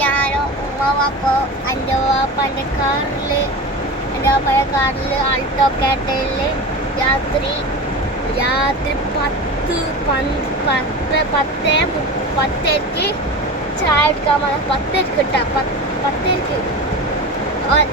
ഞാനോ ഉമ്മ വാപ്പ എൻ്റെ വാപ്പാൻ്റെ കാറിൽ ആൾട്ടോ കേട്ടയിൽ രാത്രി 10:10 ചായ എടുക്കാൻ വന്നാൽ 10 കിട്ടാം 10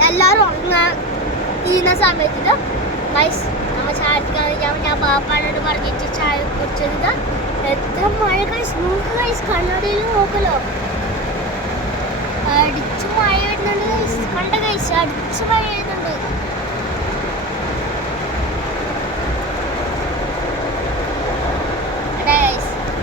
എല്ലാവരും ഉറങ്ങാൻ തീരുന്ന സമയത്ത് ഗൈസ് നമ്മൾ ചായ എടുക്കാൻ ഞാൻ പാപ്പാനോട് പറഞ്ഞിട്ട് ചായ കുടിച്ചത് എത്ര മഴ ഗൈസ് നോക്ക് ഗൈസ് കണ്ണടയിൽ നോക്കലോ അടിച്ചു മഴ വരുന്നുണ്ട് ഗൈസ് കണ്ട ഗൈസ് അടിച്ചു മഴ വരുന്നുണ്ട്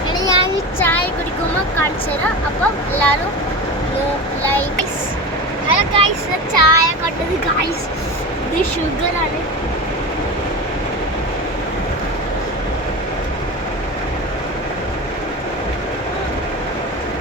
ഇനി ഞാൻ ഈ ചായ കുടിക്കുമ്പോൾ കാണിച്ചു തരാം അപ്പം എല്ലാവരും ലൈക്സ് ഹലോ ഗൈസ് ചായ കണ്ടത് ഗൈസ് ഇത് ഷുഗറാണ്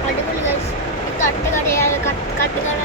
അടിപൊളി ഗൈസ് തട്ടുകടയാണ് കട്ടുകട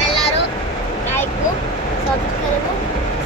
എല്ലാവരും ലൈക്കും സബ്സ്ക്രൈബും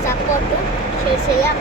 സപ്പോർട്ടും ഷെയർ ചെയ്യാം